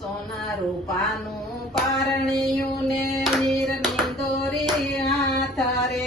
સોના રૂપાનું પારણિયું ને હીરની દોરી હાથ રે.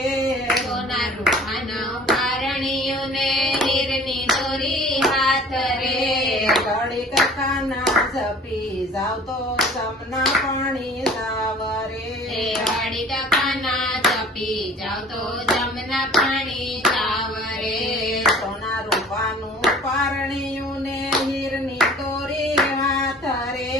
સોના રૂપાનો પારણિયું ને હીરની દોરી હાથ રે. ઘડીક કાના ઝપી જાવ તો જમના પાણી જાવ રે. ઘડીક કાના ઝપી જાવ તો જમના પાણી જાવ રે. સોના રૂપાનું પારણિયું ને હીરની દોરી હાથ રે.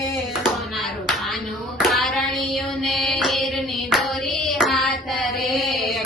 સોના રૂપાનું પારણિયું ને હીરની દોરી હાથ રે.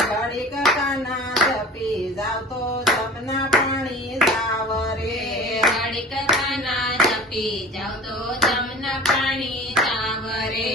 ઘડીક કાના ઝપી જાવ તો જમના પાણી જાવ રે. ઘડીક કાના ઝપી જાવ તો જમના પાણી જાવ રે.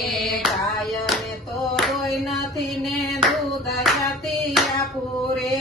ગાયને તો દોઈ નથી ને દૂધ ક્યાંથી આપું રે.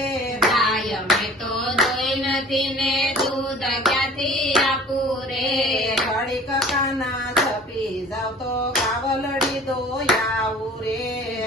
ગાય મેં તો દોઈ નથી ને દૂધ ક્યાંથી આપું રે. ઘડીક કાના ઝપી જાવ તો કાવલડી દોયાવું રે.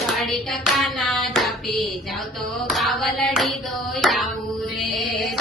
ઘડીક કાના ઝપી જાવ તો કાવલડી દોયાવું રે.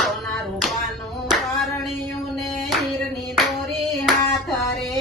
સોના રૂપાનું પારણિયું ને હીરની દોરી હાથ રે.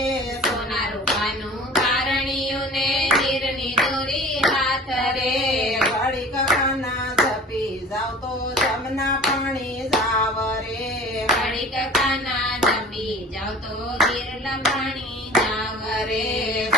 સોના રૂપાનું પારણિયું ને હીરની દોરી હાથ રે. ઘડીક કાના ઝપી જાવ તો જમના પાણી જાવ રે. ઘડીક કાના ઝપી જાવ તો ગીરલા પાણી જાવ રે.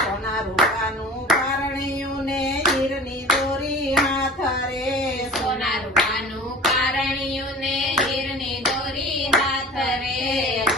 સોના રૂપાનું પારણિયું ને હીરની દોરી હાથ રે. સોના રૂપાનું પારણિયું ને હીરની દોરી હાથ રે.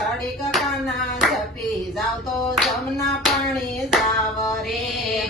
ઘડીક કાના ઝપી જાવ તો જમના પાણી જાવ રે.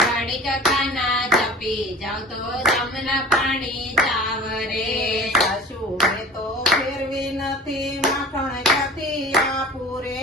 ઘડીક કાના ઝપી જાવ તો જમના પાણી જાવ રે. સાસુ મેં તો ફેરવી નથી માખણ ક્યાંથી આપું રે.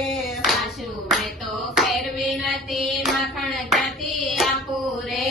સાસુ મેં તો ફેરવી નથી માખણ ક્યાંથી આપું રે.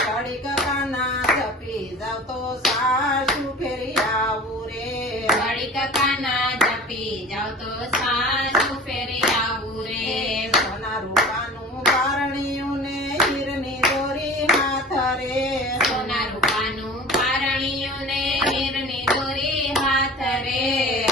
ઘડીક કાના ઝપી જાવ તો સાસુ ફેરી આવું રે. ઘડીક કાના ઝપી જાવ તો સાસુ ફેરી આવું રે. સોના રૂપાનું પારણિયું ને હીરની દોરી હાથ રે. સોના રૂપાનું પારણિયું ને હીરની દોરી હાથ રે.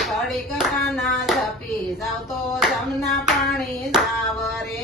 ઘડીક કાના ઝપી જાવ તો જમના પાણી જાવ રે.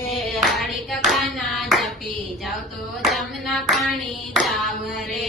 ઘડીક કાના ઝપી જાવ તો જમના પાણી જાવ રે.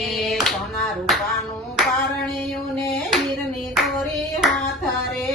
સોના રૂપાનું પારણિયું ને હીરની દોરી હાથ રે.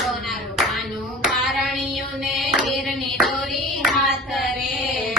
સોના રૂપાનું પારણિયું ને હીરની દોરી હાથ રે.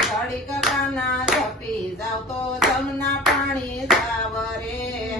ઘડીક કાના ઝપી જાવ તો જમના પાણી જાવ રે.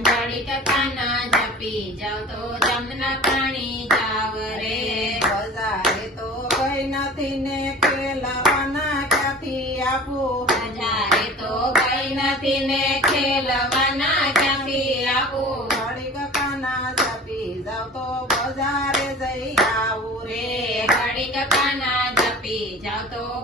ઘડીક કાના ઝપી જાવ તો જમના પાણી જાવ રે. બજારે તો ગઈ નથી ને ખેલવાના ક્યાંથી આપું. બજારે તો ગઈ નથી ને ખેલવાના ક્યાંથી આપું. ઘડીક કાના ઝપી જાવ તો બજારે જઈ આવું રે. ઘડીક કાના ઝપી જાવ તો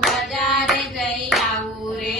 બજારે જઈ આવું રે.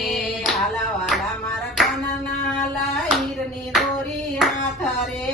હાલા વાલા મારા કાનના હાલા હીરની દોરી હાથ રે.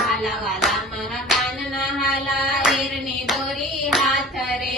હાલા વાલા મારા કાનના હાલા હીરની દોરી હાથ રે.